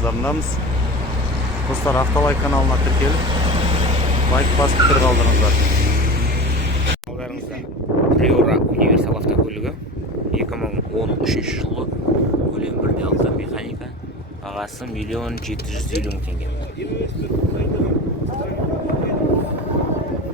базарындамыз. Достар, Автолайк каналына тіркеліп, лайк басып кіріп алдыңыздар. Алдарыңызда Priora универсал автокөлігі 2013 жылы көлем 1.6 механика, бағасы 1.750.000 теңге.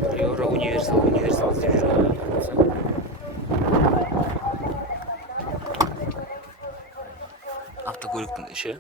Priora универсал деп жүрген. Автокөліктің іші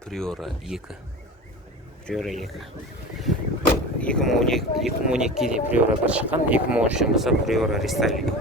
Priora 2. 2012-де Priora 1 шыққан, 2013 болса Priora рестайлинг.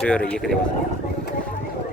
Priora 2 деп аталады.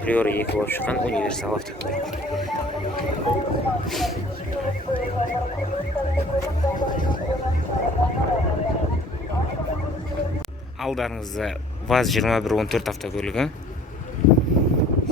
Priora 2 болып шыққан универсал автокөлік. Алдарыңызда ВАЗ-2114 автокөлігі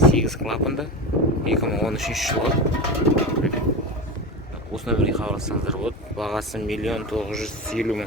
8 клапанды, 2013 жылы. Осыны бірге хабарлассаңыздар болады. Бағасы 1.950.000.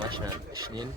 Машинаның ішінен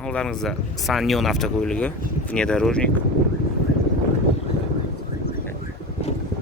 алдарыңызда Саньон автокөлігі, внедорожник.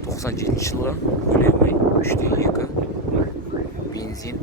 97 жылы, көлемі 3.2, бензин.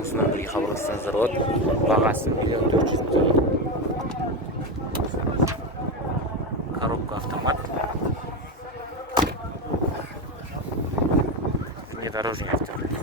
Осынан бірге хабарлассаңыздар болады. Бағасы 1.400.000. Коробка автомат. Внедорожник автокөлік.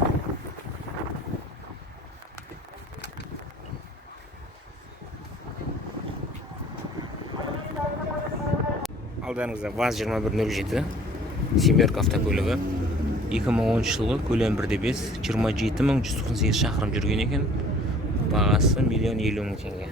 Алдарыңызда ВАЗ-2107 семерка автокөлігі 2010 жылы, көлем 1.5, 27.198 шақырым жүрген екен. Бағасы 1.050.000 теңге.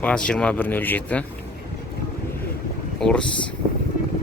ВАЗ-2107 орыс,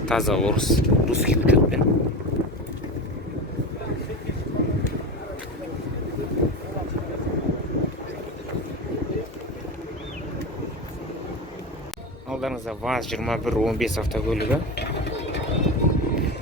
таза орыс, русский учетпен. Алдарыңызда ВАЗ-2115 автокөлігі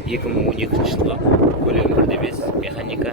2012 жылы, көлем 1.5, механика,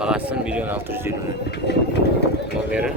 бағасы 1.650.000. Номері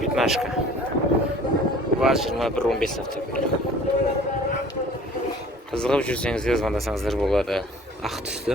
пятнашка. ВАЗ-2115 автокөлігі. Қызығып жүрсеңіздер звондасаңыздар болады. Ақ түсті.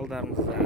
Алдарыңызда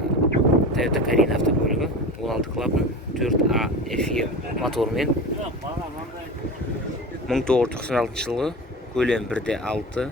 Toyota Carina автокөлігі 16 клапан, 4A F2 мотормен. 1996 жылы, көлем 1.6,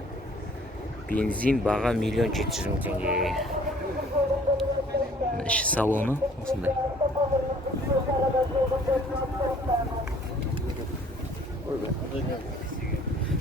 бензин, баға 1.700.000 теңге. Іші салоны осындай.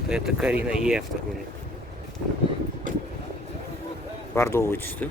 Toyota Carina E автокөлігі. Бордовый түсті.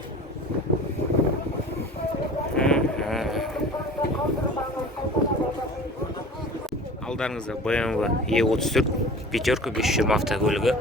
Алдарыңызда BMW E34 пятерка 520 автокөлігі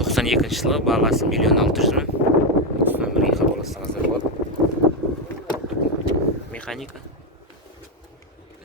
92 жылы, бағасы 1.600.000. Осыны бірге хабарлассаңыздар болады. Механика.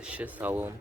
Іші салон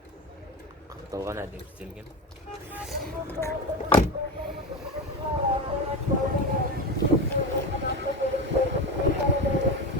қапталған, әдемі істелген.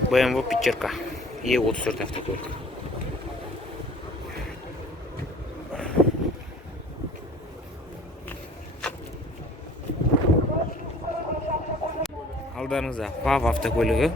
BMW пятерка E34 автокөлік. Алдарыңызда FAV автокөлігі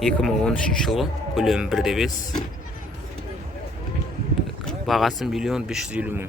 2013 жылы, көлемі 1.5, бағасы 1.550.000.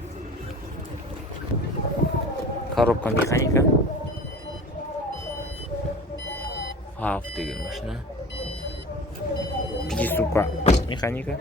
Коробка механика. FAV деген машина. Пятиступка механика.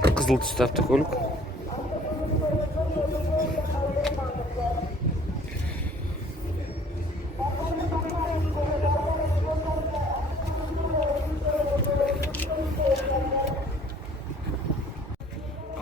Қызыл түсті автокөлік.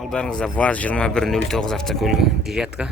Алдарыңызда ВАЗ 2109 автокөлігі, девятка,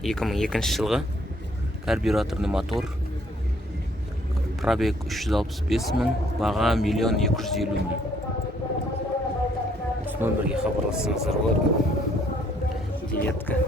2002 жылғы, карбюраторный мотор, пробег 365 мың, баға 1 250 000. Осы номерге хабарлассаңыздар болады. Девятка.